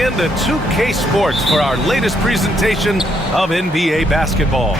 into 2K Sports for our latest presentation of NBA basketball.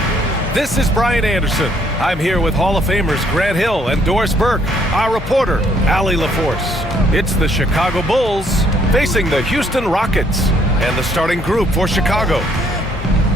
This is Brian Anderson. I'm here with Hall of Famers Grant Hill and Doris Burke, our reporter, Allie LaForce. It's the Chicago Bulls facing the Houston Rockets, and the starting group for Chicago.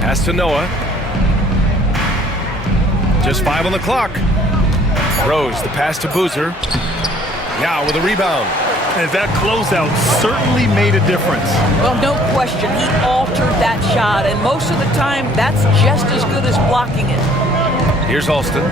Pass to Noah. Just 5 on the clock. Rose, the pass to Boozer. Now with a rebound. And that closeout certainly made a difference. Well, no question. He altered that shot, and most of the time, that's just as good as blocking it. Here's Alston.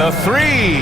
The three.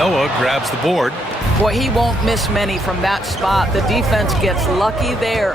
Noah grabs the board. Boy, he won't miss many from that spot. The defense gets lucky there.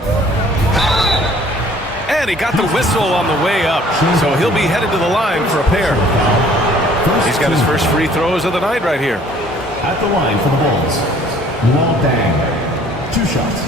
And he got the whistle on the way up, so he'll be headed to the line for a pair. He's got his first free throws of the night right here. At the line for the Bulls, Luol Deng. 2 shots.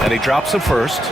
And he drops it first.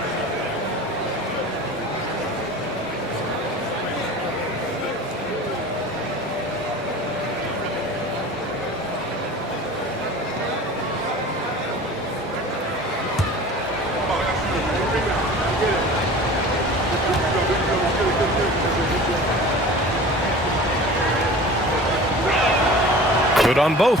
Good on both.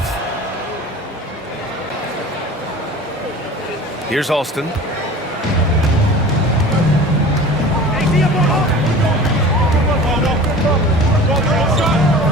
Here's Alston.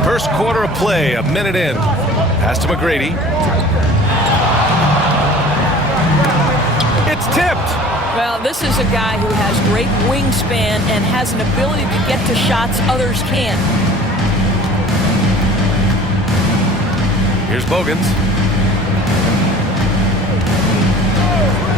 First quarter of play, a minute in. Pass to McGrady. It's tipped. Well, this is a guy who has great wingspan and has an ability to get to shots others can't. Here's Bogans.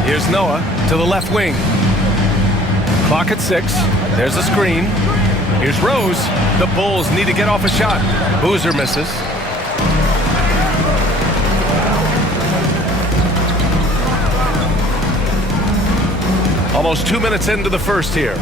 Here's Noah to the left wing. Clock at 6. There's a screen. Here's Rose. The Bulls need to get off a shot. Boozer misses. Almost 2 minutes into the first here.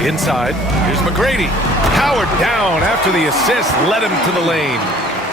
Inside. Here's McGrady. Howard down after the assist led him to the lane.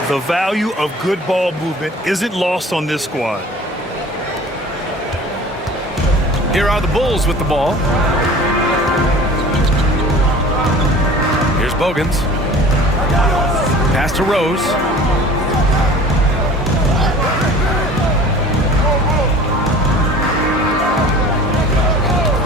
The value of good ball movement isn't lost on this squad. Here are the Bulls with the ball. Here's Bogans. Pass to Rose.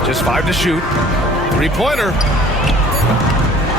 Just 5 to shoot. 3-pointer.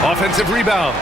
Offensive rebound.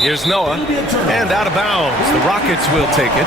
Here's Noah. And out of bounds. The Rockets will take it.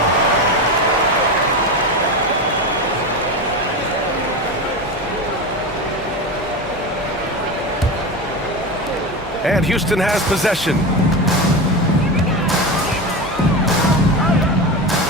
And Houston has possession.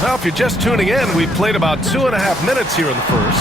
Now, if you're just tuning in, we've played about 2.5 minutes here in the first.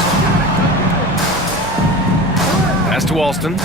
Pass to Alston.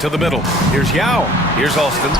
To the middle. Here's Yao. Here's Alston.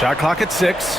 Shot clock at 6.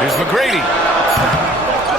Here's McGrady.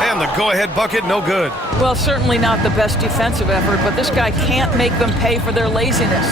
And the go-ahead bucket, no good. Well, certainly not the best defensive effort, but this guy can't make them pay for their laziness.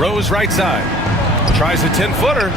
Rose right side. Tries a 10-footer.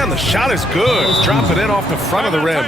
And the shot is good. Drop it in off the front of the rim.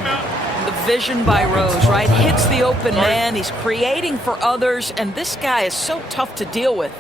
The vision by Rose, right? Hits the open man. He's creating for others, and this guy is so tough to deal with.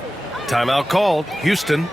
Timeout called. Houston.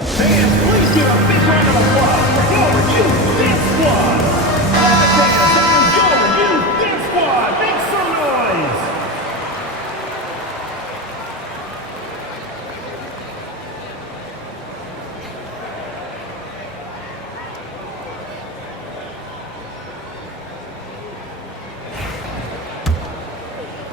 Please give a big round of applause for your review this squad. Your review this squad. Make some noise.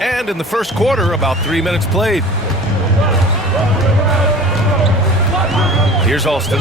And in the first quarter, about 3 minutes played. Here's Alston.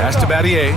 Pass to Battier.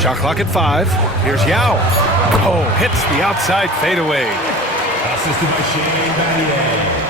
Shot clock at 5. Here's Yao. Oh, hits the outside fadeaway. Assisted by Shane Battier.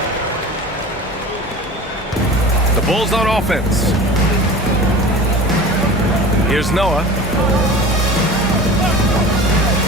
The Bulls on offense. Here's Noah.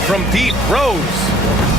From deep, Rose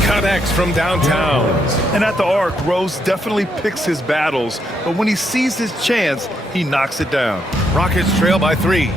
connects from downtown. And at the arc, Rose definitely picks his battles, but when he sees his chance, he knocks it down. Rockets trail by 3.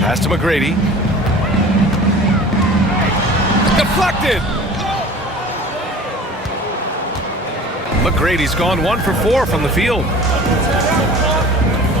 Pass to McGrady. Deflected. McGrady's gone 1 for 4 from the field.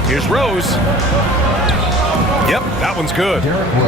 Here's Rose. Yep, that one's good.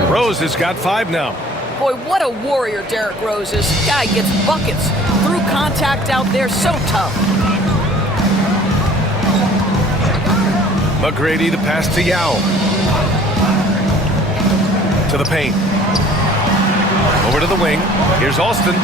Rose has got 5 now. Boy, what a warrior Derrick Rose is. Guy gets buckets. Through contact out there, so tough. McGrady, the pass to Yao. To the paint. Over to the wing. Here's Alston.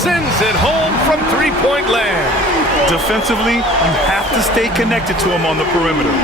Sends it home from three-point land. Defensively, you have to stay connected to him on the perimeter.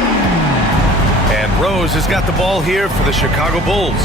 And Rose has got the ball here for the Chicago Bulls.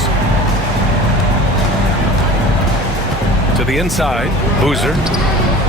To the inside, Boozer.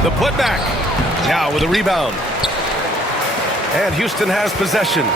The putback. Now with a rebound. And Houston has possession.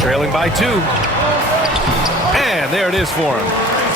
Trailing by 2. And there it is for him.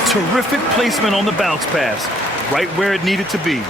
Terrific placement on the bounce pass. Right where it needed to be.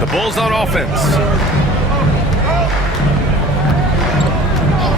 The Bulls on offense.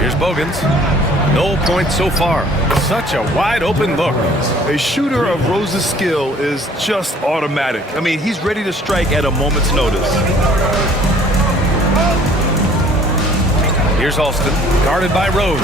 Here's Bogans. No points so far. Such a wide open look. A shooter of Rose's skill is just automatic. I mean, he's ready to strike at a moment's notice. Here's Alston, guarded by Rose.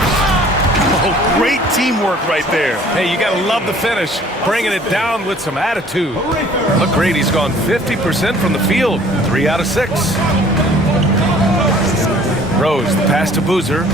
Oh, great teamwork right there. Hey, you gotta love the finish. Bringing it down with some attitude. McGrady's gone 50% from the field. 3 out of 6. Rose, the pass to Boozer.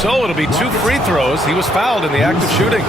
So it'll be 2 free throws. He was fouled in the act of shooting.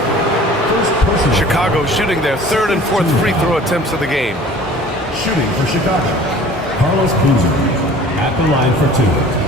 Chicago shooting their 3rd and 4th free throw attempts of the game. Shooting for Chicago, Carlos Boozer at the line for 2.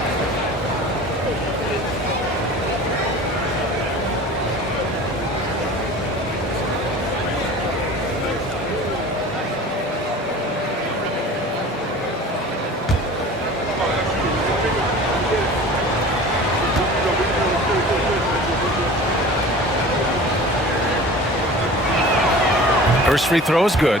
First free throw is good.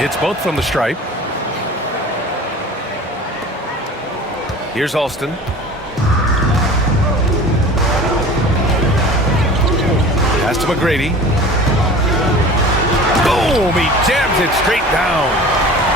It's both from the stripe. Here's Alston. Pass to McGrady. Boom! He jams it straight down.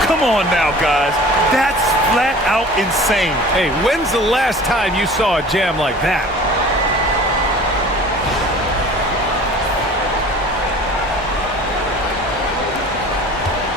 Come on now, guys. That's flat out insane. Hey, when's the last time you saw a jam like that?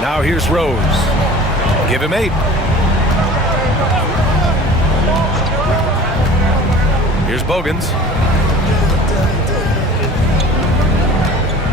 Now here's Rose. Give him 8. Here's Bogans.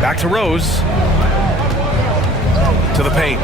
Back to Rose. To the paint.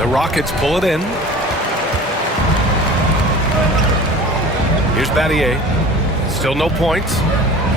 The Rockets pull it in. Here's Battier. Still no points.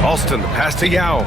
Alston, the pass to Yao.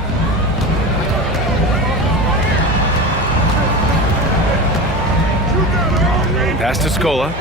Pass to Scola.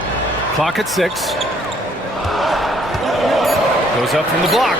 Clock at 6. Goes up from the block.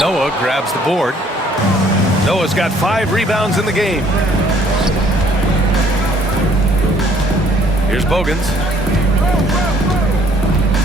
Noah grabs the board. Noah's got 5 rebounds in the game. Here's Bogans.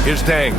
Here's Dang.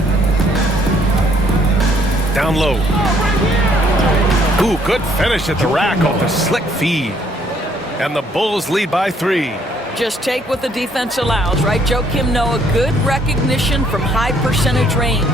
down low. Ooh, good finish at the rack off the slick feed. And the Bulls lead by 3. Just take what the defense allows, right, Joakim Noah? Good recognition from high percentage range.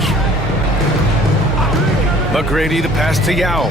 McGrady, the pass to Yao.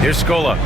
Here's Scola.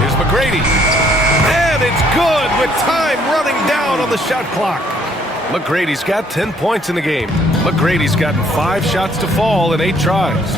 Here's McGrady. And it's good with time running down on the shot clock. McGrady's got 10 points in the game. McGrady's gotten 5 shots to fall in 8 tries.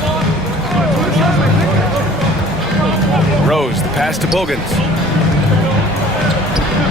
Rose, the pass to Bogans.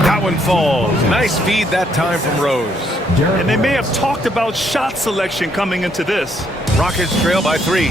That one falls. Nice feed that time from Rose. And they may have talked about shot selection coming into this. Rockets trail by 3.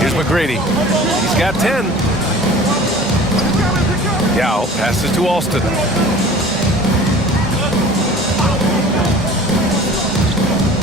Here's McGrady. He's got 10. Yao passes to Alston.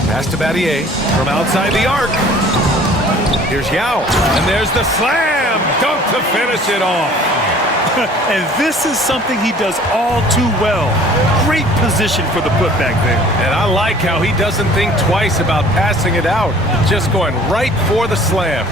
Pass to Battier from outside the arc. Here's Yao, and there's the slam dunk to finish it off. And this is something he does all too well. Great position for the putback there. And I like how he doesn't think twice about passing it out, just going right for the slam.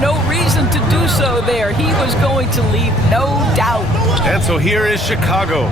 No reason to do so there. He was going to leave, no doubt. And so here is Chicago.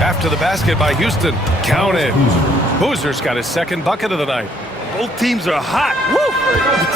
After the basket by Houston, counted. Boozer's got his second bucket of the night. Both teams are hot. Woo!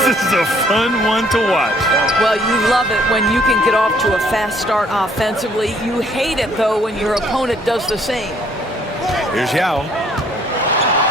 This is a fun one to watch. Well, you love it when you can get off to a fast start offensively. You hate it, though, when your opponent does the same. Here's Yao.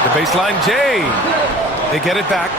The baseline J. They get it back.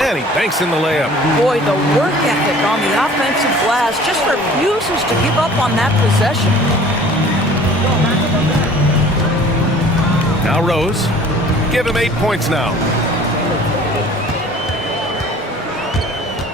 And he banks in the layup. Boy, the work ethic on the offensive glass just refuses to give up on that possession. Now Rose. Give him 8 points now.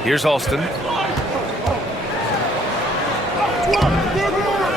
Here's Alston.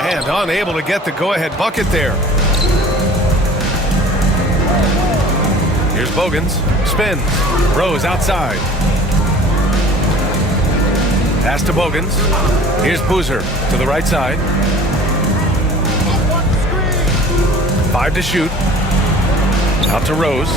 And unable to get the go-ahead bucket there. Here's Bogans. Spins. Rose outside. Pass to Bogans. Here's Boozer to the right side. 5 to shoot. Out to Rose.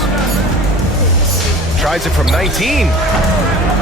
Tries it from 19.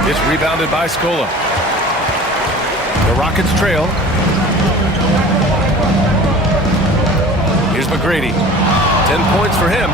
It's rebounded by Scola. The Rockets trail. Here's McGrady. 10 points for him.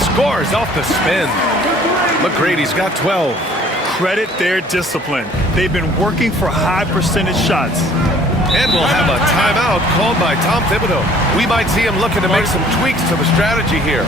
Scores off the spin. McGrady's got 12. Credit their discipline. They've been working for high percentage shots. And we'll have a timeout called by Tom Thibodeau. We might see him looking to make some tweaks to the strategy here.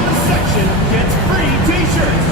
The section gets free t-shirts.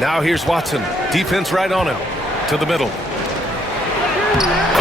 Now here's Watson. Defense right on him. To the middle.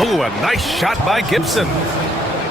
Oh, a nice shot by Gibson.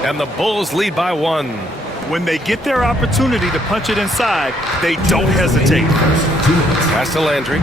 And the Bulls lead by 1. When they get their opportunity to punch it inside, they don't hesitate. Pass to Landry.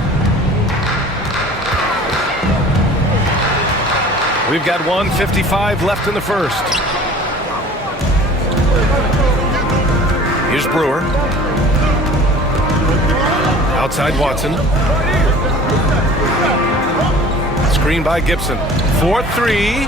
We've got 1:55 left in the first. Here's Brewer. Outside Watson. Screen by Gibson. 4-3.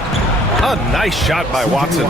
A nice shot by Watson.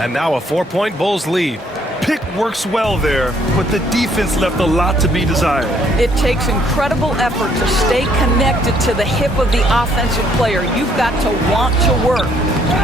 And now a 4-point Bulls lead. Pick works well there, but the defense left a lot to be desired. It takes incredible effort to stay connected to the hip of the offensive player. You've got to want to work.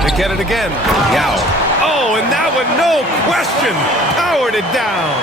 They get it again. Yao. Oh, and that one, no question, powered it down.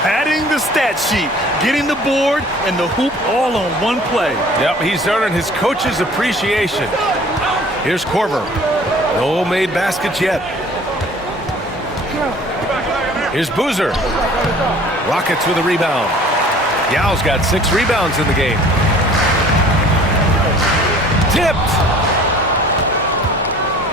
Padding the stat sheet, getting the board and the hoop all on one play. Yep, he's earning his coach's appreciation. Here's Korver. No made baskets yet. Here's Boozer. Rockets with a rebound. Yao's got 6 rebounds in the game. Tipped.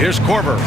Here's Korver.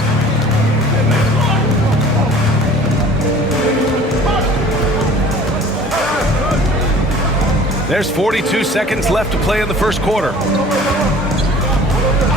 There's 42 seconds left to play in the first quarter.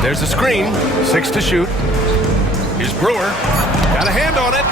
There's a screen, 6 to shoot. Here's Brewer, got a hand on it.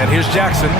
And here's Jackson.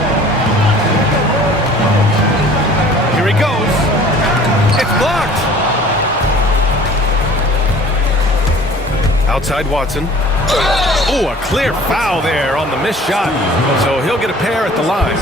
Here he goes. It's blocked. Outside Watson. Oh, a clear foul there on the missed shot. So he'll get a pair at the line.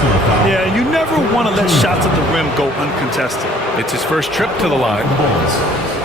Yeah, you never want to let shots at the rim go uncontested. It's his first trip to the line.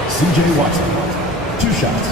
C.J. Watson, 2 shots.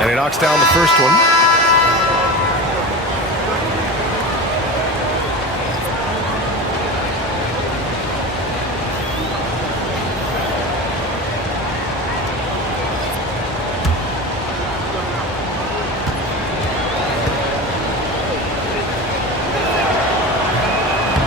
And he knocks down the first one.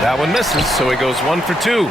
That one misses, so he goes 1 for 2.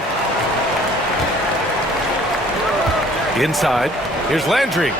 Inside, here's Landry.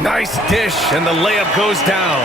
Nice dish, and the layup goes down.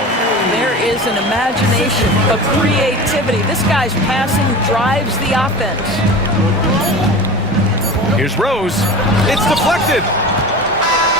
There is an imagination, a creativity. This guy's passing drives the offense. Here's Rose. It's deflected.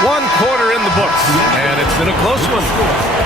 1 quarter in the books, and it's been a close one.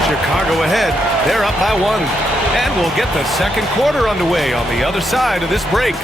Chicago ahead. They're up by 1. And we'll get the second quarter underway on the other side of this break.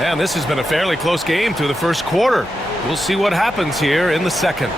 And this has been a fairly close game through the first quarter. We'll see what happens here in the second.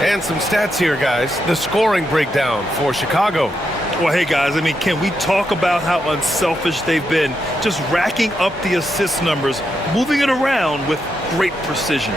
And some stats here, guys. The scoring breakdown for Chicago. Well, hey, guys, I mean, can we talk about how unselfish they've been? Just racking up the assist numbers, moving it around with great precision.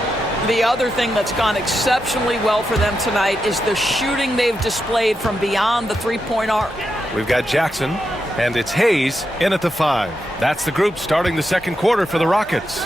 The other thing that's gone exceptionally well for them tonight is the shooting they've displayed from beyond the three-point arc. We've got Jackson, and it's Hayes in at the 5. That's the group starting the second quarter for the Rockets.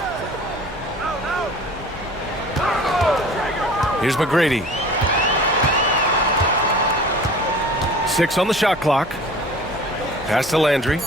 Here's McGrady. 6 on the shot clock. Pass to Landry.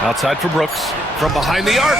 Outside for Brooks. From behind the arc.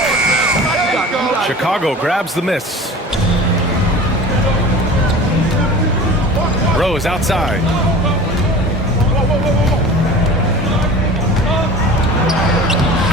Chicago grabs the miss. Rose outside.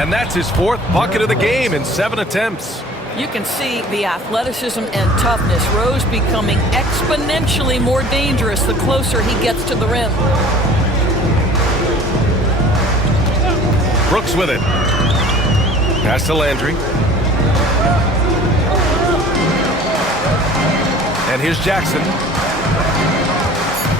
And that's his 4th bucket of the game in 7 attempts. You can see the athleticism and toughness. Rose becoming exponentially more dangerous the closer he gets to the rim. Brooks with it. Pass to Landry. And here's Jackson.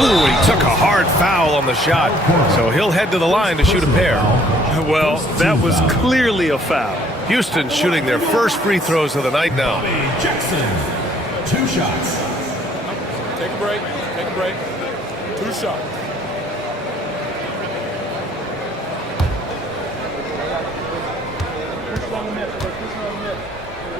Ooh, he took a hard foul on the shot. So he'll head to the line to shoot a pair. Well, that was clearly a foul. Houston shooting their first free throws of the night now. Jackson, 2 shots. Take a break. Take a break. 2 shots.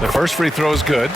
The first free throw is good.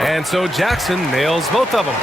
And so Jackson nails both of them.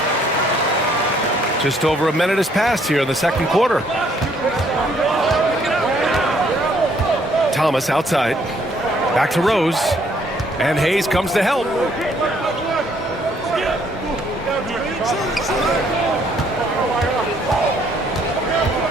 Just over a minute has passed here in the second quarter. Thomas outside. Back to Rose. And Hayes comes to help.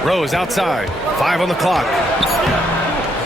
Rose outside. 5 on the clock.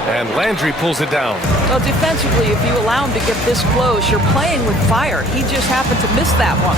And Landry pulls it down. Well, defensively, if you allow him to get this close, you're playing with fire. He just happened to miss that one.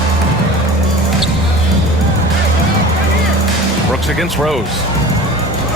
Brooks against Rose.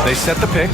They set the pick.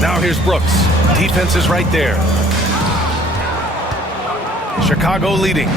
Now here's Brooks. Defense is right there. Chicago leading.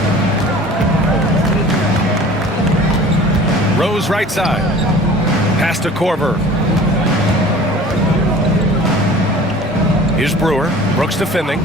Rose right side. Pass to Korver. Here's Brewer. Brooks defending.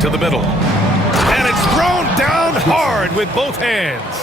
To the middle. And it's thrown down hard with both hands.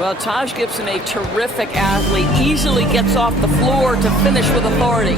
Well, Taj Gibson, a terrific athlete, easily gets off the floor to finish with authority.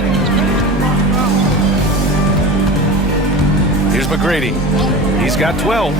Here's McGrady. He's got 12.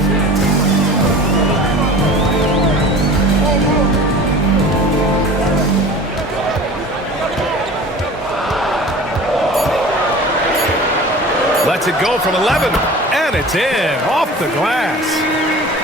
Lets it go from 11, and it's in, off the glass.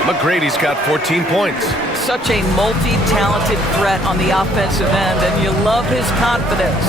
McGrady's got 14 points. Such a multi-talented threat on the offensive end, and you love his confidence.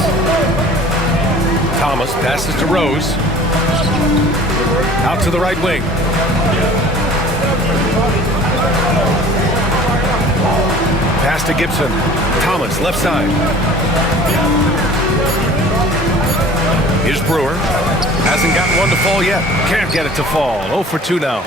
Thomas passes to Rose. Out to the right wing. Pass to Gibson. Thomas, left side. Here's Brewer. Hasn't gotten one to fall yet. Can't get it to fall. 0 for 2 now.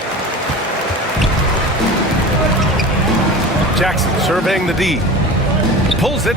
Jackson surveying the D. Pulls it.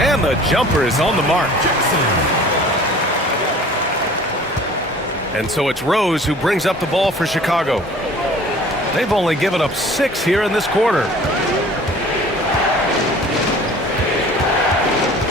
And the jumper is on the mark. And so it's Rose who brings up the ball for Chicago. They've only given up 6 here in this quarter.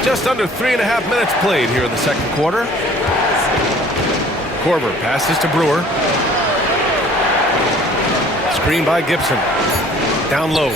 Just under 3.5 minutes played here in the second quarter. Korver passes to Brewer. Screen by Gibson. Down low.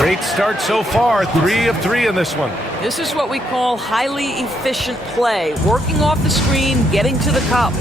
Great start so far. 3 of 3 in this one. This is what we call highly efficient play. Working off the screen, getting to the cup.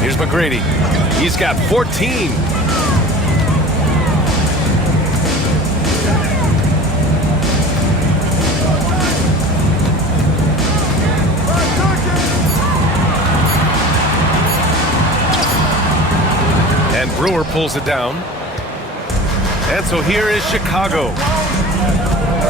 Here's McGrady. He's got 14. And Brewer pulls it down. And so here is Chicago.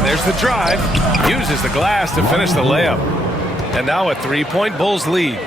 There's the drive. Uses the glass to finish the layup. And now a 3-point Bulls lead.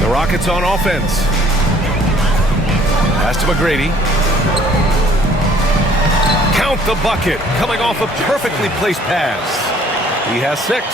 The Rockets on offense. Pass to McGrady. Count the bucket. Coming off a perfectly placed pass. He has 6.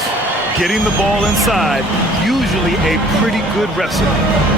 Getting the ball inside, usually a pretty good recipe.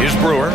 Here's Brewer.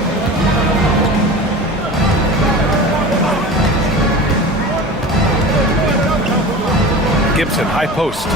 Gibson, high post.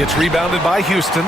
It's rebounded by Houston.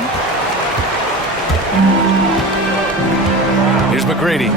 Here's McGrady.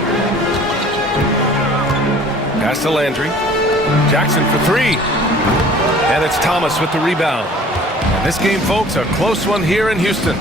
Pass to Landry. Jackson for 3. And it's Thomas with the rebound. And this game, folks, a close one here in Houston.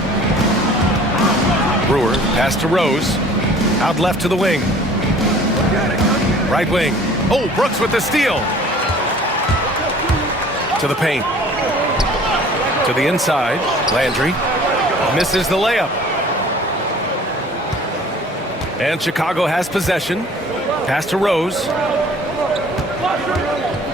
Brewer, pass to Rose. Out left to the wing. Right wing. Oh, Brooks with the steal. To the paint. To the inside. Landry misses the layup. And Chicago has possession. Pass to Rose.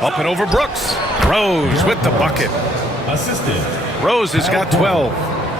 Up and over Brooks. Rose with the bucket. Assisted. Rose has got 12.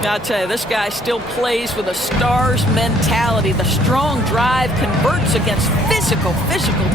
I'll tell you, this guy still plays with a Stars mentality. The strong drive converts against physical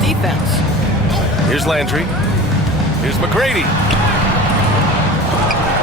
defense. Here's Landry. Here's McGrady.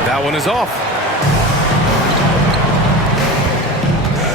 That one is off.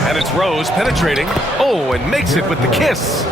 And it's Rose penetrating. Oh, and makes it with the kiss.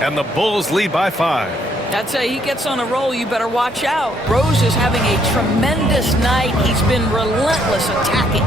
And the Bulls lead by 5. I'd say he gets on a roll, you better watch out. Rose is having a tremendous night. He's been relentless attacking.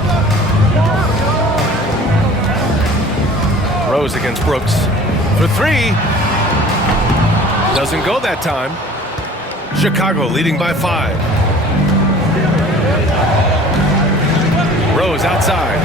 Rose against Brooks for 3. Doesn't go that time. Chicago leading by 5. Rose outside.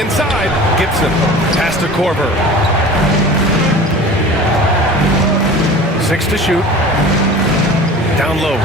inside. Gibson. Pass to Korver. 6 to shoot. Down low.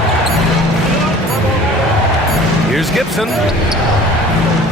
Here's Gibson.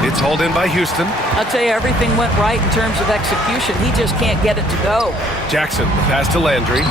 It's hauled in by Houston. I'll tell you, everything went right in terms of execution. He just can't get it to go. Jackson, the pass to Landry.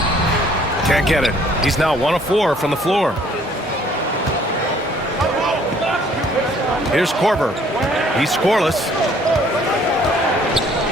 Can't get it. He's now 1 of 4 from the floor. Here's Korver. He's scoreless.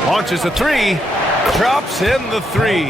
Launches a 3. Drops in the 3.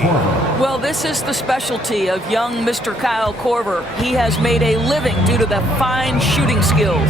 Well, this is the specialty of young Mr. Kyle Korver. He has made a living due to the fine shooting skills.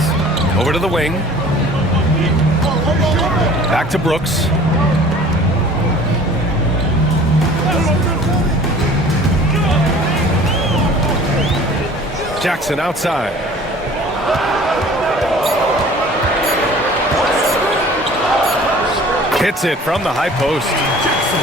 Over to the wing. Back to Brooks. Jackson outside. Hits it from the high post.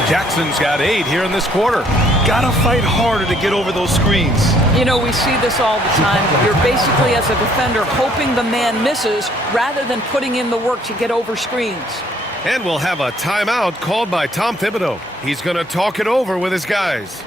Jackson's got 8 here in this quarter. Gotta fight harder to get over those screens. You know, we see this all the time. You're basically, as a defender, hoping the man misses rather than putting in the work to get over screens. And we'll have a timeout called by Tom Thibodeau. He's going to talk it over with his guys.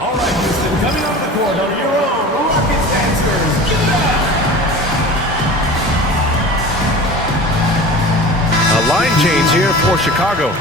All right, Houston, coming on the court are your own Rockets dancers. Give it up! A line change here for Chicago.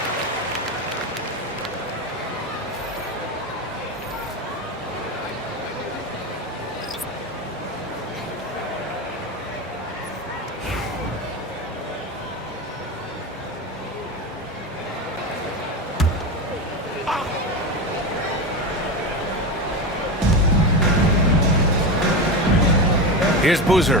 Here's Boozer.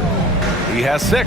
He has 6.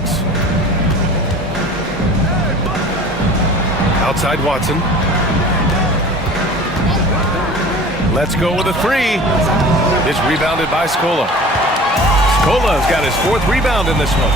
Outside Watson. Let's go with a 3. It's rebounded by Scola. Scola's got his 4th rebound in this one.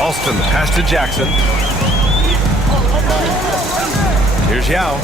Alston, pass to Jackson. Here's Yao.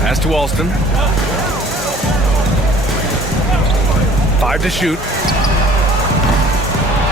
Pass to Alston. 5 to shoot.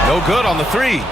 No good on the 3.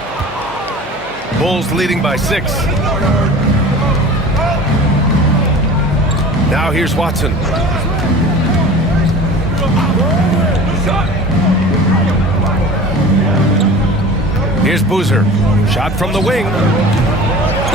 Bulls leading by 6. Now here's Watson. Here's Boozer. Shot from the wing.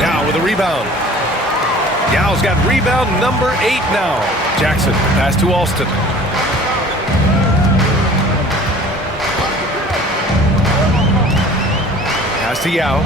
Now with a rebound. Yao's got rebound number 8 now. Jackson, pass to Alston. Pass to Yao.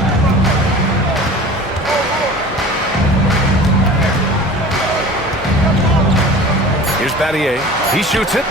Here's Battier. He shoots it.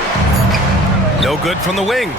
No good from the wing.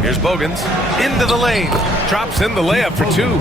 Here's Bogans. Into the lane. Drops in the layup for 2.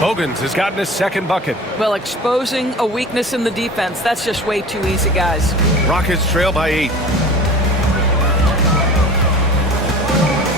Bogans has gotten his 2nd bucket. Well, exposing a weakness in the defense, that's just way too easy, guys. Rockets trail by 8.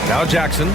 Now Jackson.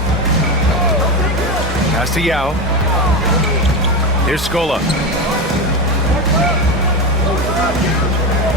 Pass to Yao. Here's Scola.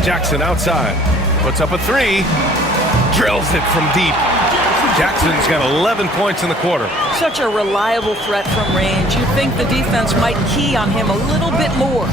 Jackson outside. Puts up a 3. Drills it from deep. Jackson's got 11 points in the quarter. Such a reliable threat from range. You'd think the defense might key on him a little bit more.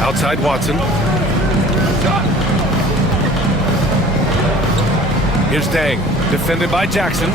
Outside Watson. Here's Dang. Defended by Jackson.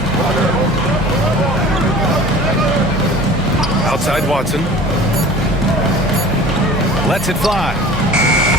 Outside Watson. Lets it fly.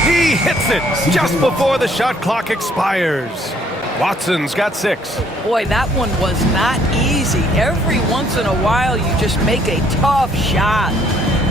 He hits it just before the shot clock expires. Watson's got 6. Boy, that one was not easy. Every once in a while, you just make a tough shot.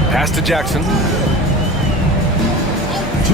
Pass to Jackson. 2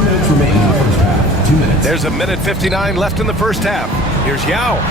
minutes remaining in the first half. 2 minutes. There's a minute 59 left in the first half. Here's Yao.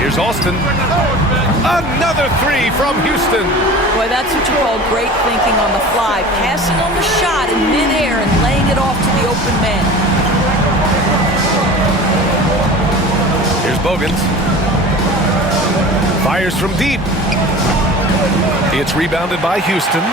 Here's Alston. Another 3 from Houston. Boy, that's what you call great thinking on the fly. Passing on the shot in midair and laying it off to the open man. Here's Bogans. Fires from deep. It's rebounded by Houston.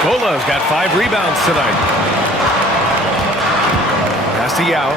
Scola's got 5 rebounds tonight. Pass to to Yao.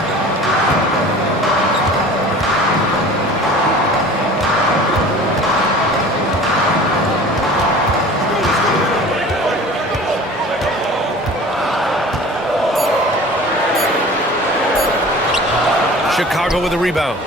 Chicago with a rebound.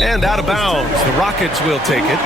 And out of bounds. The Rockets will take it.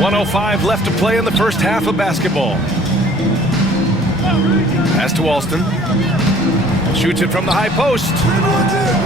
.105 left to play in the first half of basketball. Pass to Alston. Shoots it from the high post.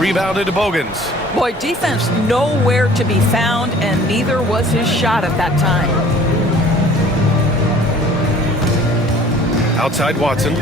Rebounded to Bogans. Boy, defense nowhere to be found, and neither was his shot at that time. Outside Watson.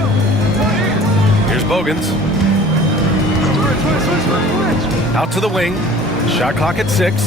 Here's Bogans. Out to the wing. Shot clock at 6.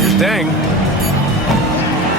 Here's Deng.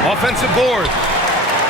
Offensive board.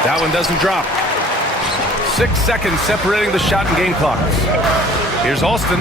That one doesn't drop. 6 seconds separating the shot and game clocks. Here's Alston.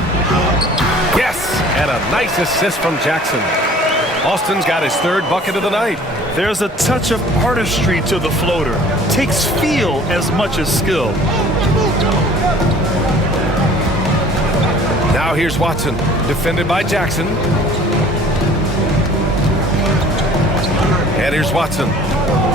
Yes! And a nice assist from Jackson. Alston's got his 3rd bucket of the night. There's a touch of artistry to the floater. Takes feel as much as skill. Now here's Watson. Defended by Jackson. And here's Watson.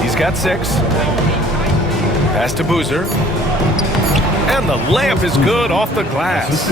He's got 6. Pass to Boozer. And the layup is good off the glass.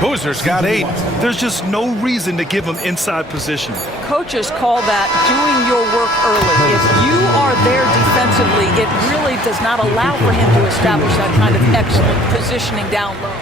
Boozer's got 8. There's just no reason to give him inside position. Coaches call that doing your work early. If you are there defensively, it really does not allow for him to establish that kind of excellent positioning down low.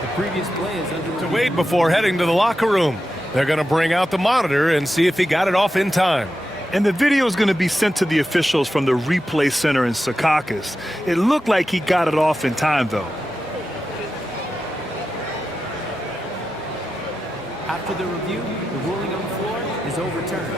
The previous play is under To wait before heading to the locker room. They're going to bring out the monitor and see if he got it off in time. And the video is going to be sent to the officials from the replay center in Secaucus. It looked like he got it off in time, though. After the review, the ruling on the floor is overturned.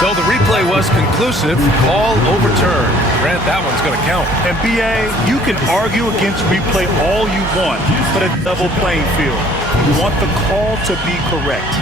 So the replay was conclusive. Call overturned. Grant, that one's going to count. And BA, you can argue against replay all you want, but a double playing field. You want the call to be correct.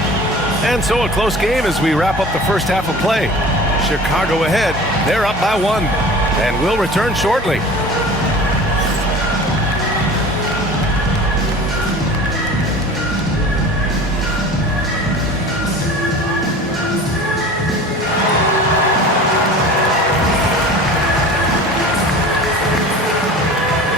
And so a close game as we wrap up the first half of play. Chicago ahead. They're up by 1. And we'll return shortly.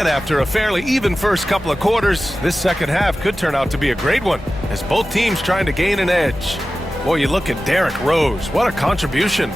And after a fairly even first couple of quarters, this second half could turn out to be a great one, as both teams trying to gain an edge. Boy, you look at Derrick Rose. What a contribution.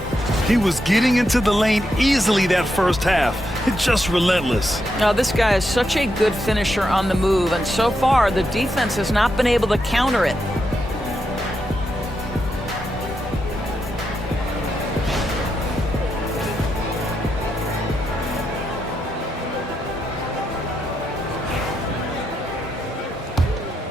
He was getting into the lane easily that first half. It's just relentless. Now, this guy is such a good finisher on the move, and so far the defense has not been able to counter it.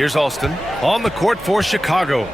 Here's Alston on the court for Chicago.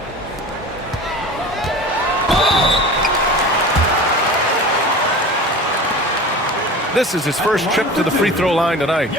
This is his first trip to the free throw line tonight.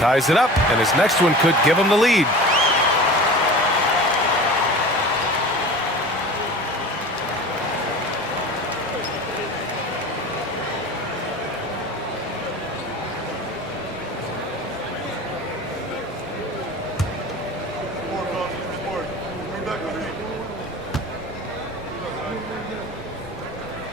Ties it up, and his next one could give him the lead.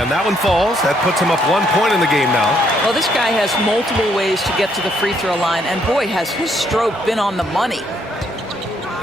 And that one falls. That puts him up 1 point in the game now. Well, this guy has multiple ways to get to the free throw line, and boy, has his stroke been on the money.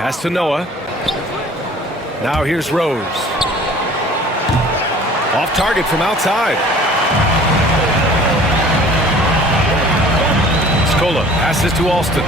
Pass to Noah. Now here's Rose. Off target from outside. Scola passes to Alston.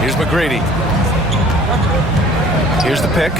Here's McGrady. Here's the pick.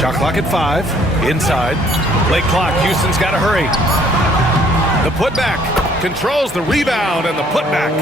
Shot clock at 5. Inside. Late clock. Houston's got to hurry. The putback. Controls the rebound and the putback.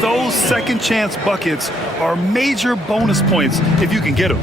Those second chance buckets are major bonus points if you can get them.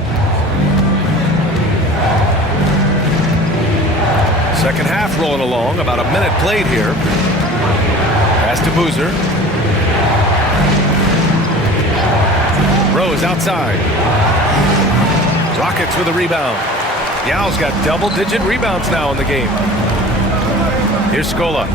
Second half rolling along. About a minute played here. Pass to Boozer. Rose outside. Rockets with a rebound. Yao's got double-digit rebounds now in the game. Here's Scola.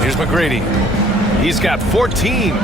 Here's McGrady. He's got 14.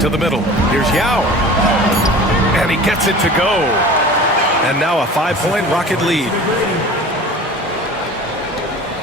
To the middle. Here's Yao. And he gets it to go. And now a 5-point Rocket lead.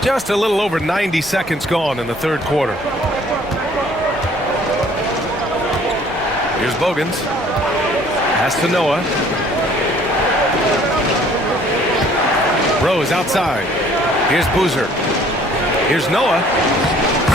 Just a little over 90 seconds gone in the third quarter. Here's Bogans. Pass to Noah. Rose outside. Here's Boozer. Here's Noah.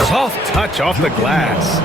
Soft touch off the glass.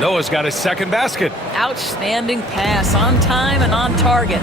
Noah's got his second basket. Outstanding pass, on time and on target.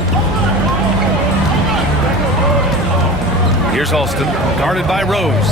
Here's Alston, guarded by Rose.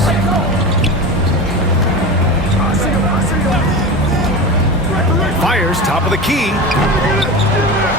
Fires, top of the key.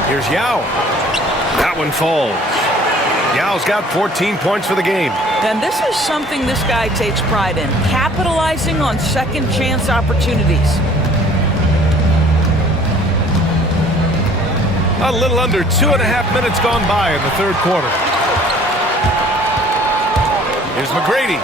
Here's Yao. That one falls. Yao's got 14 points for the game. And this is something this guy takes pride in, capitalizing on second chance opportunities. A little under 2.5 minutes gone by in the third quarter. Here's McGrady.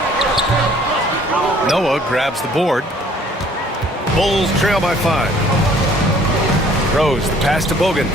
Noah grabs the board. Bulls trail by 5. Rose, the pass to Bogans.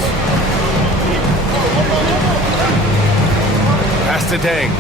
Pass to Dang.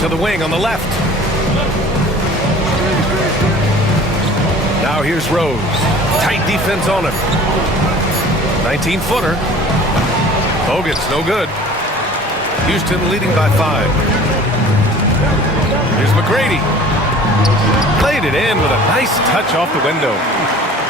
To the wing on the left. Now here's Rose. Tight defense on him. 19-footer. Bogans, no good. Houston leading by 5. Here's McGrady. Played it in with a nice touch off the window.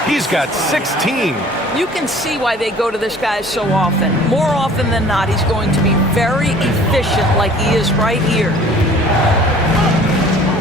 He's got 16. You can see why they go to this guy so often. More often than not, he's going to be very efficient like he is right here.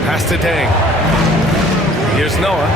Pass to Dang. Here's Noah.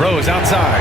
Rose outside.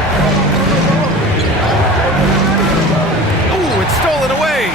Ooh, it's stolen away.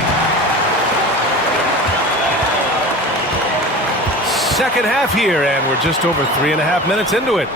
Second half here, and we're just over 3.5 minutes into it.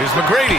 Here's McGrady.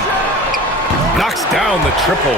Knocks down the triple.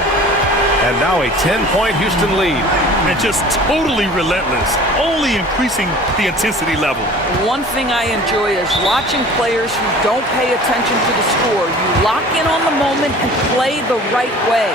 And now a 10-point Houston lead. And just totally relentless, only increasing the intensity level. One thing I enjoy is watching players who don't pay attention to the score. You lock in on the moment and play the right way.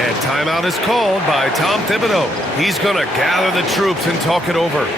And timeout is called by Tom Thibodeau. He's going to gather the troops and talk it over.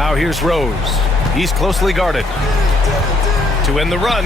Now here's Rose. He's closely guarded. To end the run.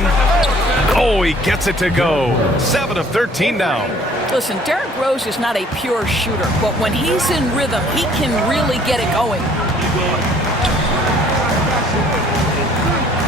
Oh, he gets it to go. 7 of 13 now. Listen, Derrick Rose is not a pure shooter, but when he's in rhythm, he can really get it going.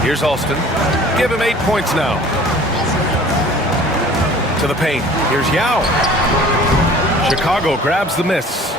Here's Alston. Give him 8 points now. To the paint. Here's Yao. Chicago grabs the miss.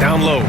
Down low.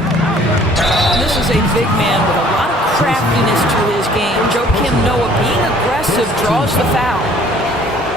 This is a big man with a lot of craftiness to his game. Joakim Noah being aggressive draws the foul.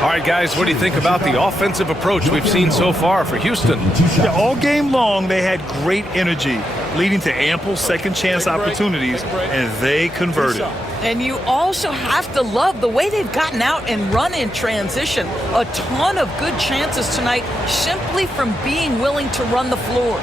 All right, guys, what do you think about the offensive approach we've seen so far for Houston? Yeah, all game long, they had great energy, leading to ample second chance opportunities, and they converted. And you also have to love the way they've gotten out and run in transition. A ton of good chances tonight simply from being willing to run the floor.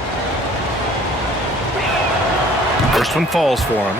First one falls for him.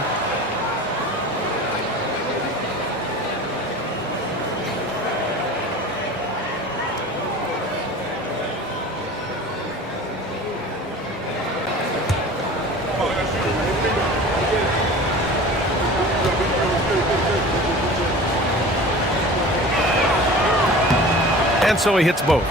And so he hits both.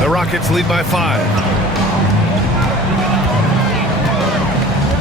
The Rockets lead by 5.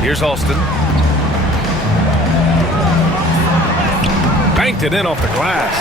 Here's Alston. Banked it in off the glass.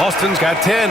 Alston's got 10.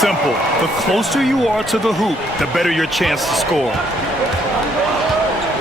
Simple. The closer you are to the hoop, the better your chance to score.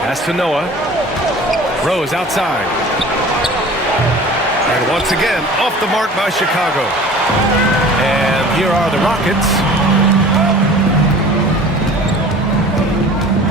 Pass to Noah. Rose outside. And once again, off the mark by Chicago. And here are the Rockets.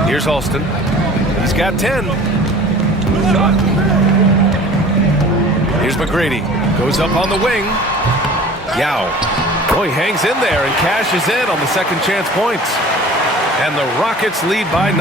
Here's Alston. He's got 10. Here's McGrady. Goes up on the wing. Yao. Oh, he hangs in there and cashes in on the second chance points. And the Rockets lead by 9.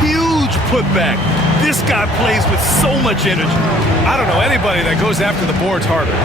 Huge putback. This guy plays with so much energy. I don't know anybody that goes after the boards harder.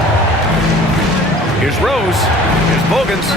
Here's Rose. Here's Bogans.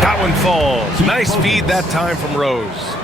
That one falls. Nice feed that time from Rose.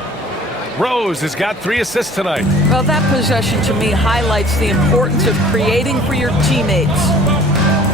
Rose has got 3 assists tonight. Well, that possession to me highlights the importance of creating for your teammates.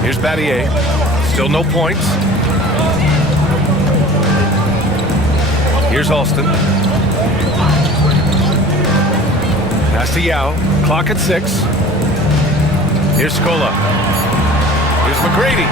Here's Battier. Still no points. Here's Alston. Pass to Yao. Clock at 6. Here's Scola. Here's McGrady.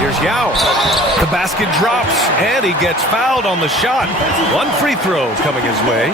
Here's Yao. The basket drops, and he gets fouled on the shot. 1 free throw coming his way.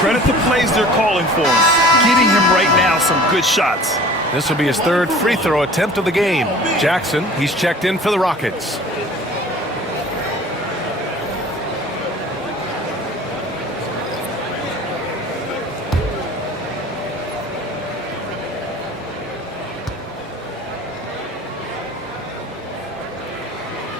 Credit the plays they're calling for him. Getting him right now some good shots. This will be his 3rd free throw attempt of the game. Jackson, he's checked in for the Rockets.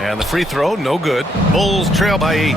And the free throw, no good. Bulls trail by 8.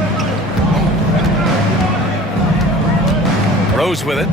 Rose with it.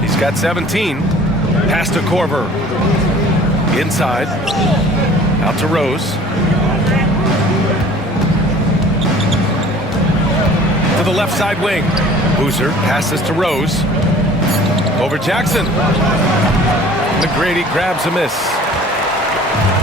He's got 17. Pass to Korver. Inside. Out to Rose. To the left side wing. Boozer passes to Rose. Over Jackson. McGrady grabs a miss.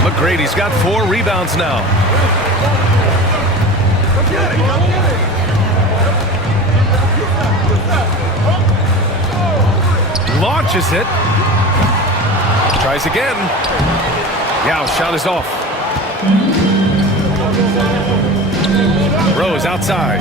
McGrady's got 4 rebounds now. Launches it. Tries again. Yao, shot is off. Rose outside.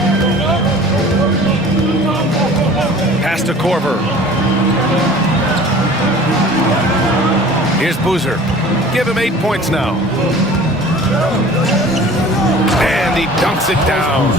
Pass to Korver. Here's Boozer. Give him 8 points now. And he dunks it down.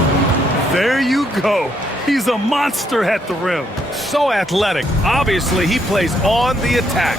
There you go. He's a monster at the rim. So athletic. Obviously, he plays on the attack.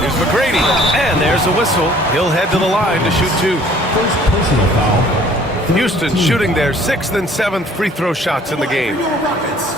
Here's McGrady. And there's a whistle. He'll head to the line to shoot 2. First personal foul. Houston shooting their 6th and 7th free throw shots in the game. Rockets.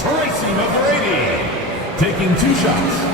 Tracy McGrady taking 2 shots.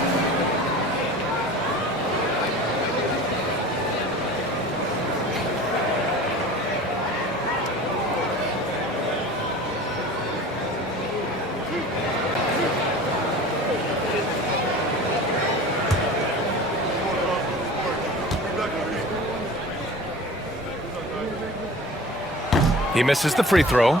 He misses the free throw.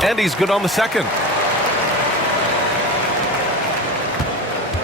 And he's good on the second.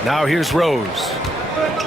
Now here's Rose.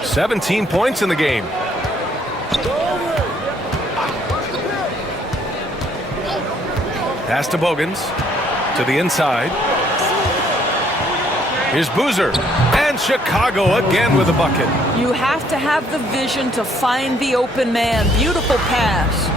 17 points in the game. Pass to Bogans. To the inside. Here's Boozer. And Chicago again with a bucket. You have to have the vision to find the open man. Beautiful pass.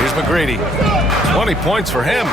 Here's McGrady. 20 points for him.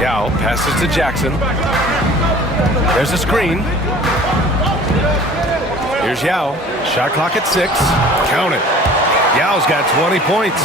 Yao passes to Jackson. There's a screen. Here's Yao. Shot clock at 6. Count it. Yao's got 20 points.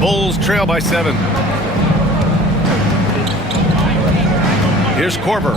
Bulls trail by 7. Here's Korver.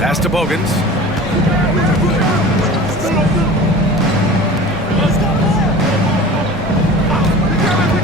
Pass to Bogans.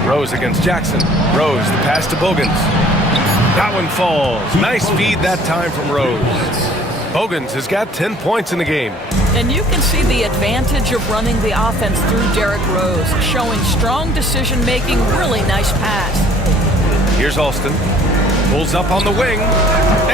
Rose against Jackson. Rose, the pass to Bogans. That one falls. Nice feed that time from Rose. Bogans has got 10 points in the game. And you can see the advantage of running the offense through Derrick Rose, showing strong decision-making, really nice pass. Here's Alston. Pulls up on the wing,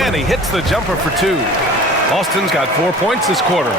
and he hits the jumper for 2. Alston's got 4 points this quarter.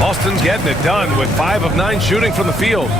Alston's getting it done with 5 of 9 shooting from the field.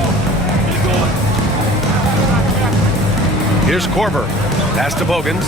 Here's Korver. Pass to Bogans.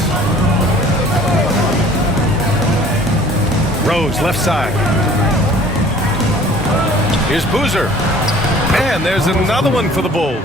Rose, left side. Here's Boozer. And there's another one for the Bulls.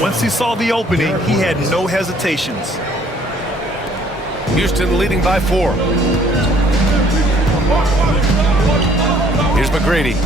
Once he saw the opening, he had no hesitations. Houston leading by 4. Here's McGrady.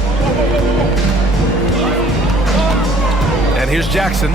And here's Jackson.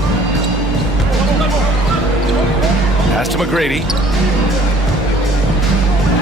Pass to McGrady.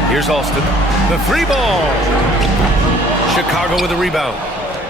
Here's Alston. The 3-ball. Chicago with a rebound.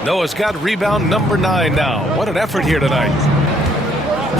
Noah's got rebound number 9 now. What an effort here tonight.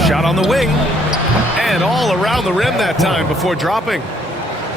Shot on the wing. And all around the rim that time before dropping.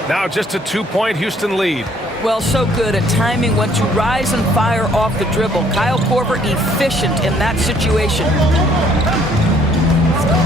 Now just a 2-point Houston lead. Well, so good at timing when to rise and fire off the dribble. Kyle Korver efficient in that situation.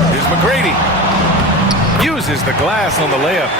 Here's McGrady. Uses the glass on the layup.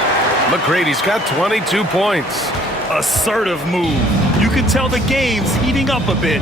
McGrady's got 22 points. Assertive move. You can tell the game's heating up a bit.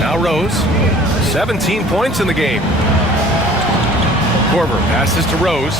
Now Rose. 17 points in the game. Korver passes to Rose.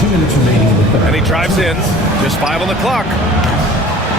2 minutes remaining in the third. And he drives in. Just 5 on the clock.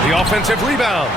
The offensive rebound.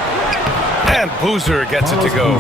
And Boozer gets it to go.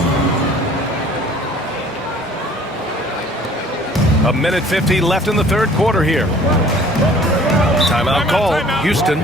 A minute 50 left in the third quarter here. Timeout call, Houston.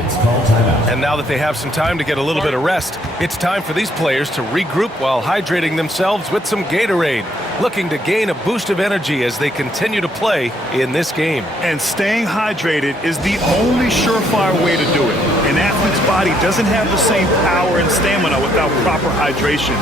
And now that they have some time to get a little bit of rest, it's time for these players to regroup while hydrating themselves with some Gatorade, looking to gain a boost of energy as they continue to play in this game. And staying hydrated is the only surefire way to do it. An athlete's body doesn't have the same power and stamina without proper hydration.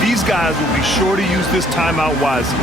These guys will be sure to use this timeout wisely.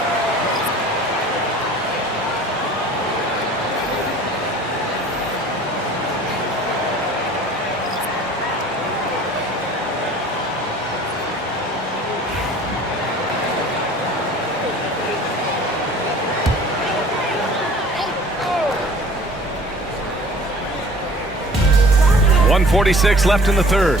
.46 left in the third.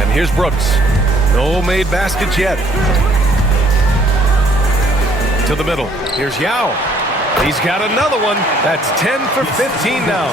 And here's Brooks. No made baskets yet. To the middle. Here's Yao. He's got another one. That's 10 for 15 now.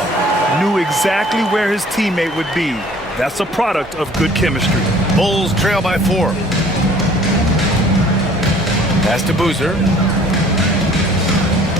Knew exactly where his teammate would be. That's a product of good chemistry. Bulls trail by 4. Pass to Boozer.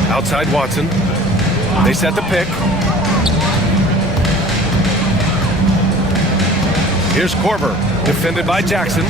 Outside Watson. They set the pick. Here's Korver, defended by Jackson.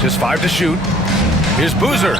Just 5 to shoot. Here's Boozer.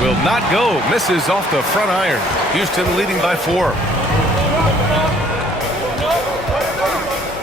Will not go. Misses off the front iron. Houston leading by 4.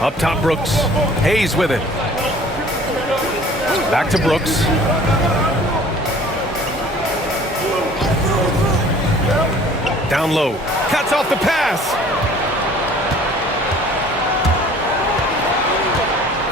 Up top, Brooks. Hayes with it. Back to Brooks. Down low. Cuts off the pass.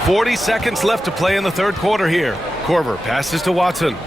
40 seconds left to play in the third quarter here. Korver passes to Watson.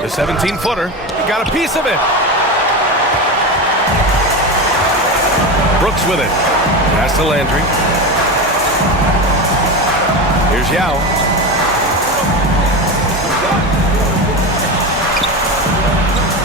The 17-footer. Got a piece of it. Brooks with it. Pass to Landry. Here's Yao.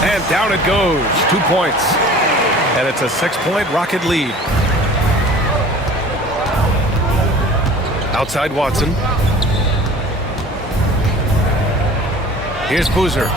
And down it goes. 2 points. And it's a 6-point Rocket lead. Outside Watson. Here's Boozer.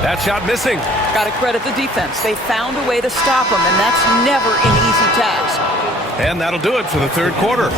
That shot missing. Got to credit the defense. They found a way to stop him, and that's never an easy task. And that'll do it for the third quarter.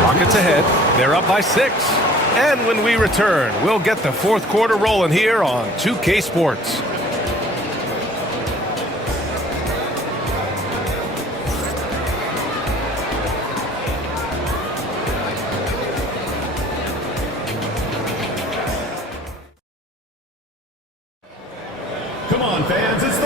Rockets ahead. They're up by 6. And when we return, we'll get the fourth quarter rolling here on 2K Sports.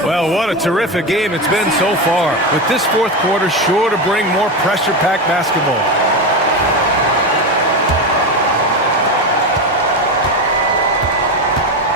Well, what a terrific game it's been so far. With this fourth quarter sure to bring more pressure-packed basketball.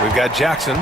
We've got Jackson,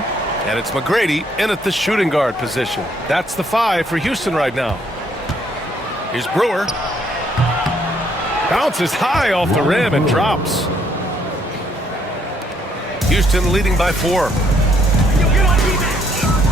and it's McGrady in at the shooting guard position. That's the 5 for Houston right now. Here's Brewer. Bounces high off the rim and drops. Houston leading by 4.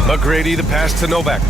McGrady, the pass to Novak.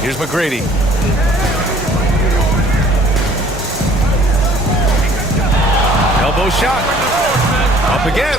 Here's McGrady. Elbow shot. Up again.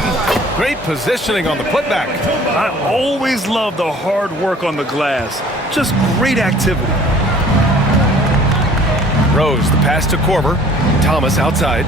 Great positioning on the putback. I always love the hard work on the glass. Just great activity. Rose, the pass to Korver. Thomas outside.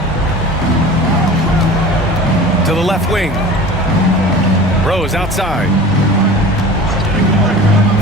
To the left wing. Rose outside.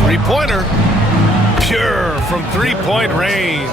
Three-pointer. Pure from three-point range.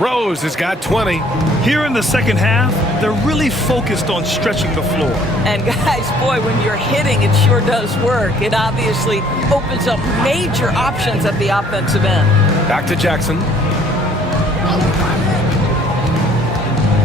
Rose has got 20. Here in the second half, they're really focused on stretching the floor. And guys, boy, when you're hitting, it sure does work. It obviously opens up major options at the offensive end. Back to Jackson.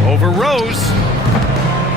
Over Rose.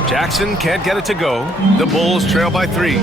Jackson can't get it to go. The Bulls trail by 3.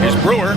Here's Brewer.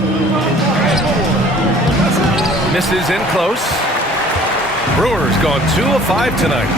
Misses in close. Brewer's gone 2 of 5 tonight.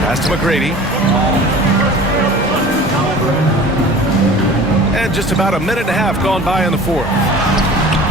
Pass to McGrady. And just about a minute and a half gone by in the fourth.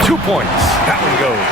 2 points. That one goes.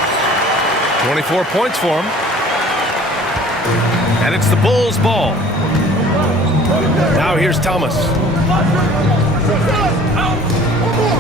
24 points for him. And it's the Bulls' ball. Now here's Thomas.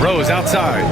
Rose outside.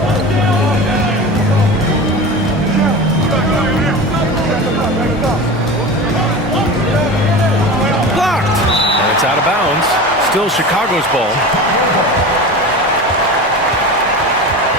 Blocked. And it's out of bounds. Still Chicago's ball.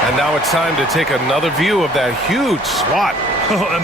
And now it's time to take another view of that huge swat.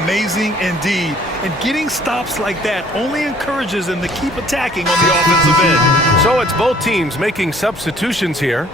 Amazing indeed. And getting stops like that only encourages them to keep attacking on the offensive end. So it's both teams making substitutions here.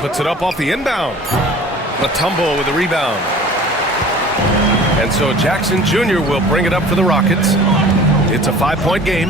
Puts it up off the inbound. Mutombo with the rebound. And so Jackson Jr. will bring it up for the Rockets. It's a 5-point game.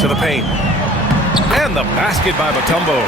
To the paint. And the basket by Mutombo.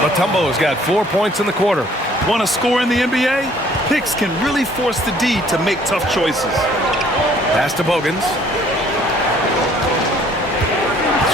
Mutombo's got 4 points in the quarter. Want to score in the NBA? Picks can really force the D to make tough choices. Pass to Bogans.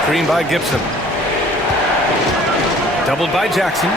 Screen by Gibson. Doubled by Jackson.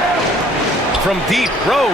From deep, Rose.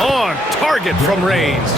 On target from range.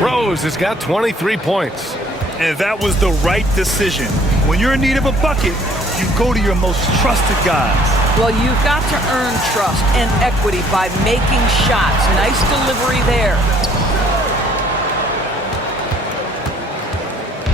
Rose has got 23 points. And that was the right decision. When you're in need of a bucket, you go to your most trusted guys. Well, you've got to earn trust and equity by making shots. Nice delivery there.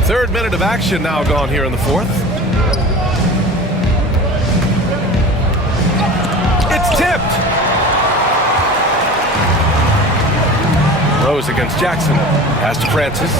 Third minute of action now gone here in the fourth. It's tipped. Rose against Jackson. Pass to Francis.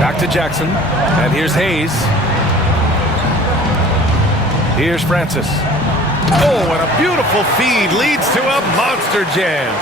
Back to Jackson. And here's Hayes. Here's Francis. Oh, and a beautiful feed leads to a monster jam.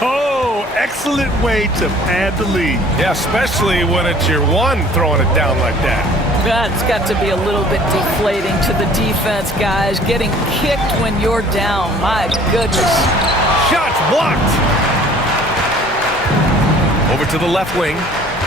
Oh, excellent way to pad the lead. Yeah, especially when it's your one throwing it down like that. That's got to be a little bit deflating to the defense, guys. Getting kicked when you're down. My goodness. Shots blocked. Over to the left wing.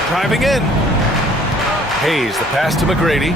Driving in. Hayes, the pass to McGrady.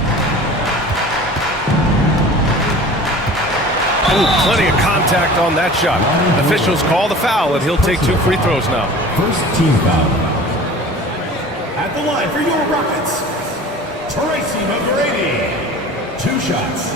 Ooh, plenty of contact on that shot. Officials call the foul, and he'll take 2 free throws now. First team foul. At the line for your Rockets, Tracy McGrady. 2 shots.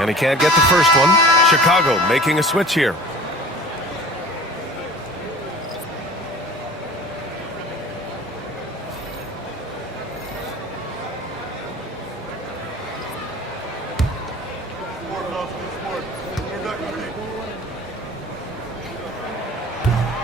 And he can't get the first one. Chicago making a switch here.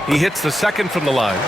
He hits the second from the line.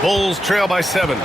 Bulls trail by 7.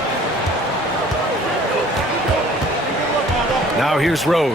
Now here's Rose.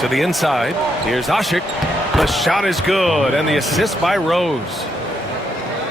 To the inside. Here's Ashik. The shot is good, and the assist by Rose.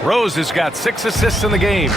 Rose has got 6 assists in the game.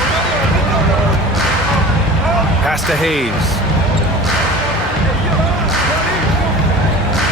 Pass to Hayes.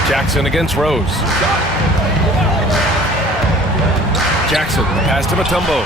Jackson against Rose. Jackson, pass to Mutombo.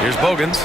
Here's Bogans.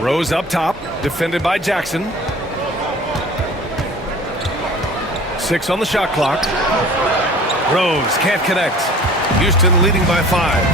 Rose up top, defended by Jackson. 6 on the shot clock. Rose can't connect. Houston leading by 5.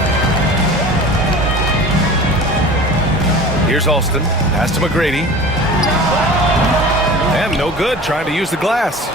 Here's Alston. Pass to McGrady. And no good, trying to use the glass.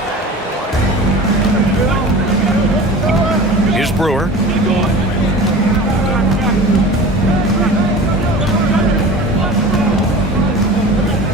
Here's Brewer.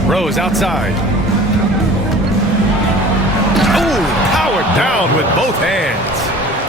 Rose outside. Oh, powered down with both hands.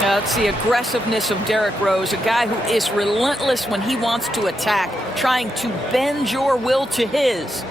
That's the aggressiveness of Derrick Rose, a guy who is relentless when he wants to attack, trying to bend your will to his.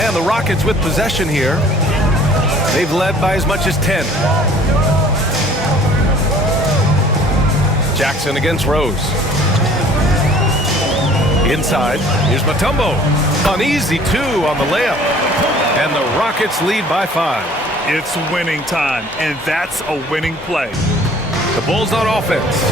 And the Rockets with possession here. They've led by as much as 10. Jackson against Rose. Inside, here's Mutombo. An easy 2 on the layup. And the Rockets lead by 5. It's winning time, and that's a winning play. The Bulls on offense.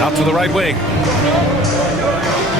Out to the right wing.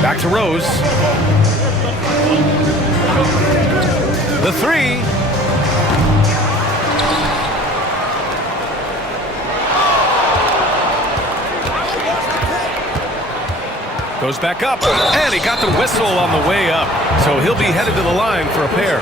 Back to Rose. The 3. Goes back up, and he got the whistle on the way up. So he'll be headed to the line for a pair.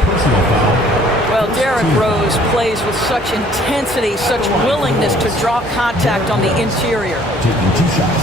Well, Derrick Rose plays with such intensity, such willingness to draw contact on the interior. Taking 2 shots.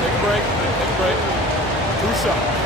Take a break. Take a break. 2 shots.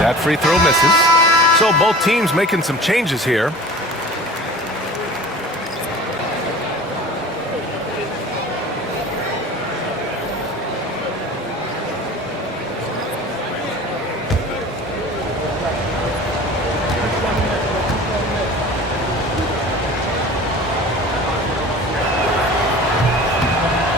That free throw misses. So both teams making some changes here.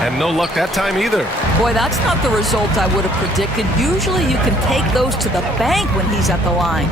And no luck that time either. Boy, that's not the result I would have predicted. Usually you can take those to the bank when he's at the line.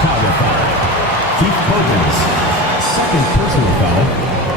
Foul foul. Keith Perkins. Second personal foul.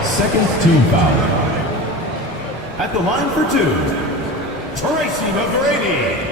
Second team foul. At the line for 2, Tracy McGrady.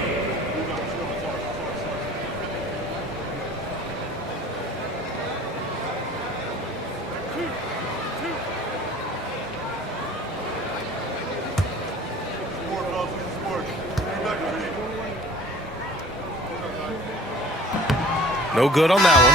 No good on that one.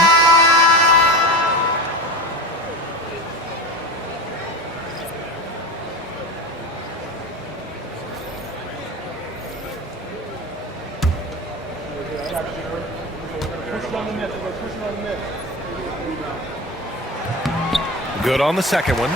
Good on the second one.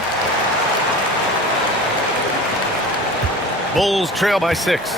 Bulls trail by 6.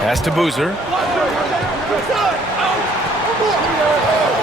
Pass to Boozer.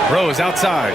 Rose outside.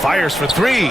Fires for 3.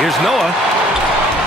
Here's Noah.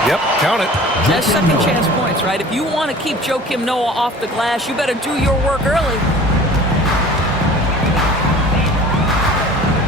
Yep, count it. That's second chance points, right? If you want to keep Joakim Noah off the glass, you better do your work early.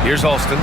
Here's Alston.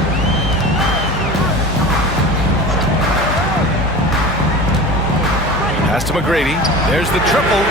Pass to McGrady. There's the triple.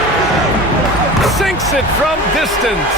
Sinks it from distance.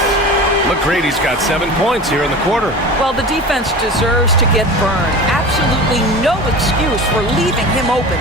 McGrady's got 7 points here in the quarter. Well, the defense deserves to get burned. Absolutely no excuse for leaving him open.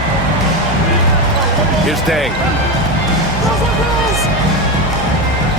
Here's Dang.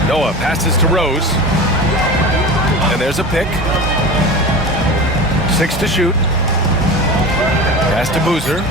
Noah passes to Rose. And there's a pick. 6 to shoot. Pass to Boozer.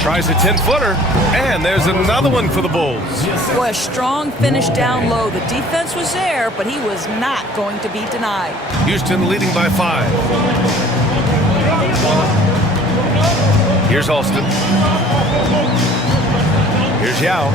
Tries a 10-footer, and there's another one for the Bulls. Boy, a strong finish down low. The defense was there, but he was not going to be denied. Houston leading by 5. Here's Alston. Here's Yao.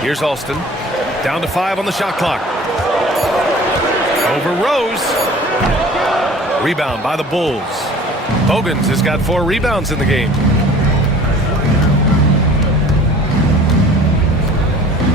Here's Alston. Down to 5 on the shot clock. Over Rose. Rebound by the Bulls. Bogans has got 4 rebounds in the game.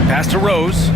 Pass to Rose.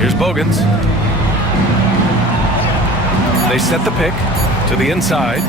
Here's Bogans. They set the pick to the inside.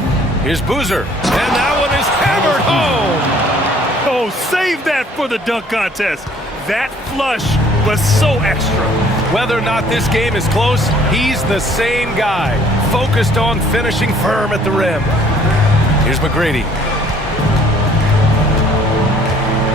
Here's Boozer. And that one is hammered home. Oh, save that for the dunk contest. That flush was so extra. Whether or not this game is close, he's the same guy, focused on finishing firm at the rim. Here's McGrady.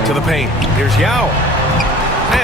To the paint. Here's Yao.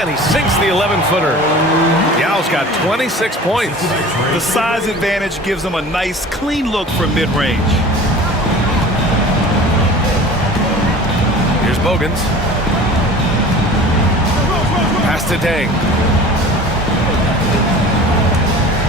And he sinks the 11-footer. Yao's got 26 points. The size advantage gives him a nice, clean look from mid-range. Here's Bogans. Pass to Dang.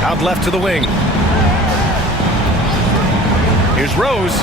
Out left to the wing. Here's Rose.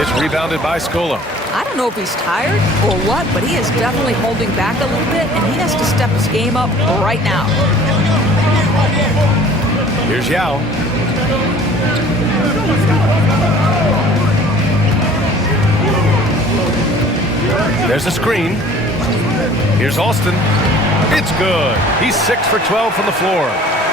It's rebounded by Scola. I don't know if he's tired or what, but he is definitely holding back a little bit, and he has to step his game up right now. Here's Yao. There's a screen. Here's Alston. It's good. He's 6 for 12 from the floor.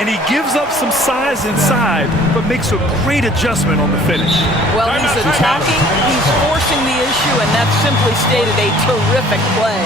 And he gives up some size inside, but makes a great adjustment on the finish. Well, he's attacking, he's forcing the issue, and that's simply stated a terrific play.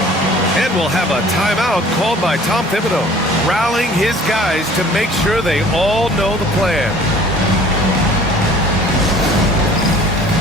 And we'll have a timeout called by Tom Thibodeau, rallying his guys to make sure they all know the plan.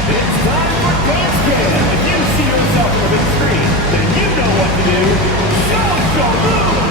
It's time for Dance Cam. If you see yourself on the big screen, then you know what to do. Show us your moves.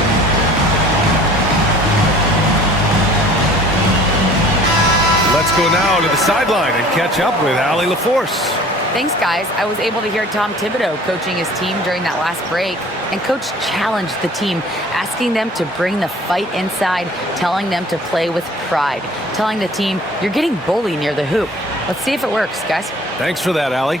Let's go now to the sideline and catch up with Allie LaForce. Thanks, guys. I was able to hear Tom Thibodeau coaching his team during that last break. And Coach challenged the team, asking them to bring the fight inside, telling them to play with pride, telling the team, you're getting bullied near the hoop. Let's see if it works, guys. Thanks for that, Allie.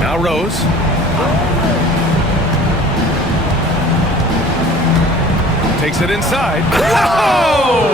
Now Rose. Takes it inside. Whoa!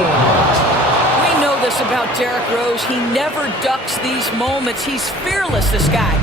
We know this about Derrick Rose. He never ducks these moments. He's fearless, this guy.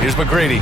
Here's McGrady.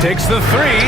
Takes the three.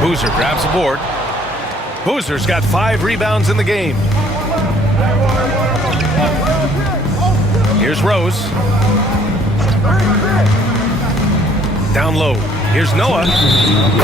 Boozer grabs the board. Boozer's got 5 rebounds in the game. Here's Rose. Down low. Here's Noah.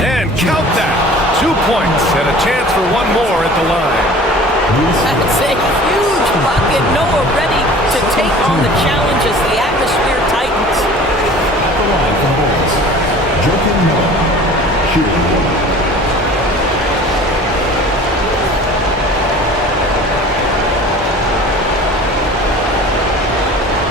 And count that. 2 points and a chance for one more at the line. That's a huge bucket. Noah ready to take on the challenge as the atmosphere tightens. At the line for the Bulls, Joakim Noah, shooting 1.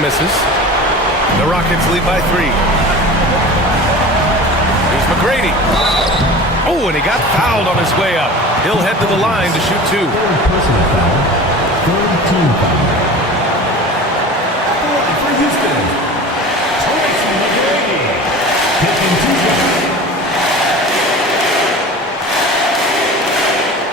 Misses. The Rockets lead by 3. Here's McGrady. Oh, and he got fouled on his way up. He'll head to the line to shoot 2. Third personal foul. Third team foul. At the line for Houston, Tracy McGrady. Taking 2 shots.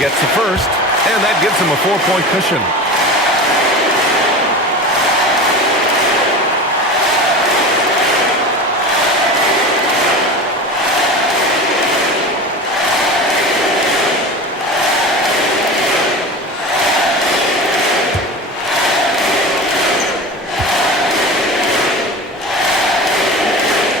Gets the first, and that gives him a 4-point cushion.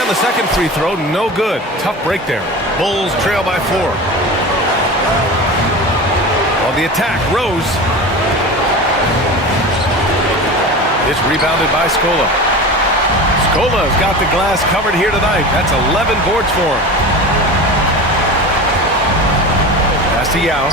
And the second free throw, no good. Tough break there. Bulls trail by 4. On the attack, Rose. It's rebounded by Scola. Scola's got the glass covered here tonight. That's 11 boards for him. Pass to Yao.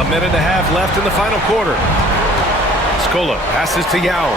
A minute and a half left in the final quarter. Scola passes to Yao.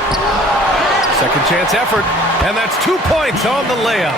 Second chance effort, and that's 2 points on the layup.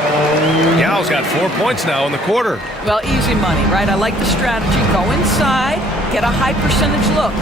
Yao's got 4 points now in the quarter. Well, easy money, right? I like the strategy. Go inside, get a high percentage look.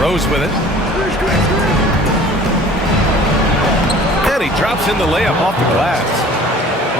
Rose with it. And he drops in the layup off the glass.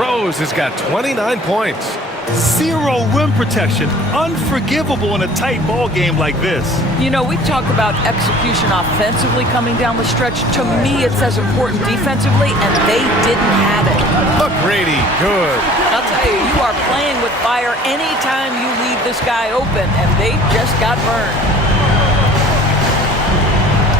Rose has got 29 points. 0 rim protection. Unforgivable in a tight ball game like this. You know, we talk about execution offensively coming down the stretch. To me, it's as important defensively, and they didn't have it. McGrady, good. I'll tell you, you are playing with fire anytime you leave this guy open, and they just got burned.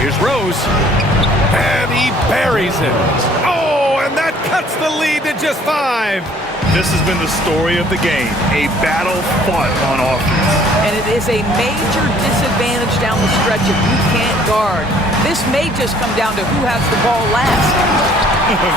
Here's Rose, and he buries it. Oh, and and that cuts the lead to just 5. This has been the story of the game, a battle fought on offense. And it is a major disadvantage down the stretch if you can't guard. This may just come down to who has the ball last.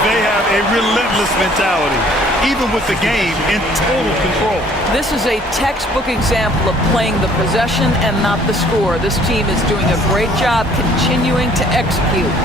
They have a relentless mentality, even with the game in total control. This is a textbook example of playing the possession and not the score. This team is doing a great job continuing to execute.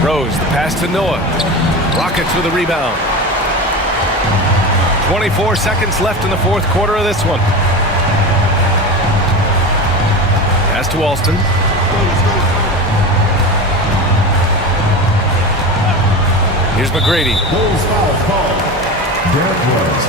Rose, the pass to Noah. Rockets with a rebound. 24 seconds left in the fourth quarter of this one. Pass to Alston. Here's McGrady. Bulls foul called. Derrick Rose.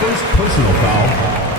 First personal foul.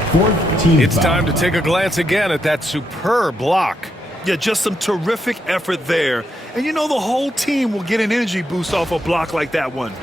Fourth team It's foul. time to take a glance again at that superb block. Yeah, just some terrific effort there. And you know the whole team will get an energy boost off a block like that one.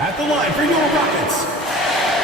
At the line for your Rockets,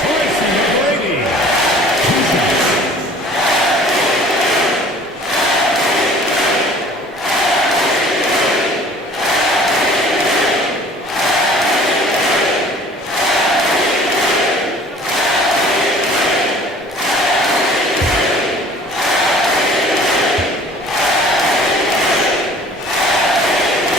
Tracy McGrady. 2 shots.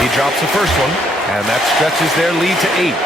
He drops the first one, and that stretches their lead to 8.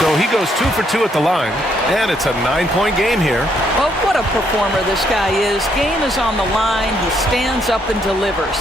So he goes 2 for 2 at the line, and it's a 9-point game here. Well, what a performer this guy is. Game is on the line. He stands up and delivers.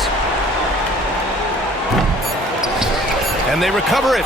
And they recover it.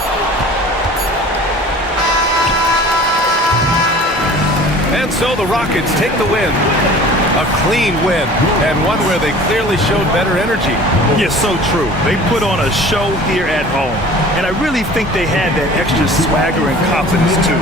And so the Rockets take the win. A clean win, and one where they clearly showed better energy. Yeah, so true. They put on a show here at home. And I really think they had that extra swagger and confidence, too.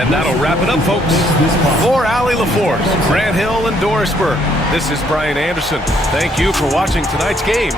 And that'll wrap it up, folks. For Allie LaForce, Grant Hill, and Doris Burke, this is Brian Anderson. Thank you for watching tonight's game.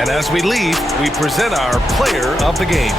And as we leave, we present our player of the game.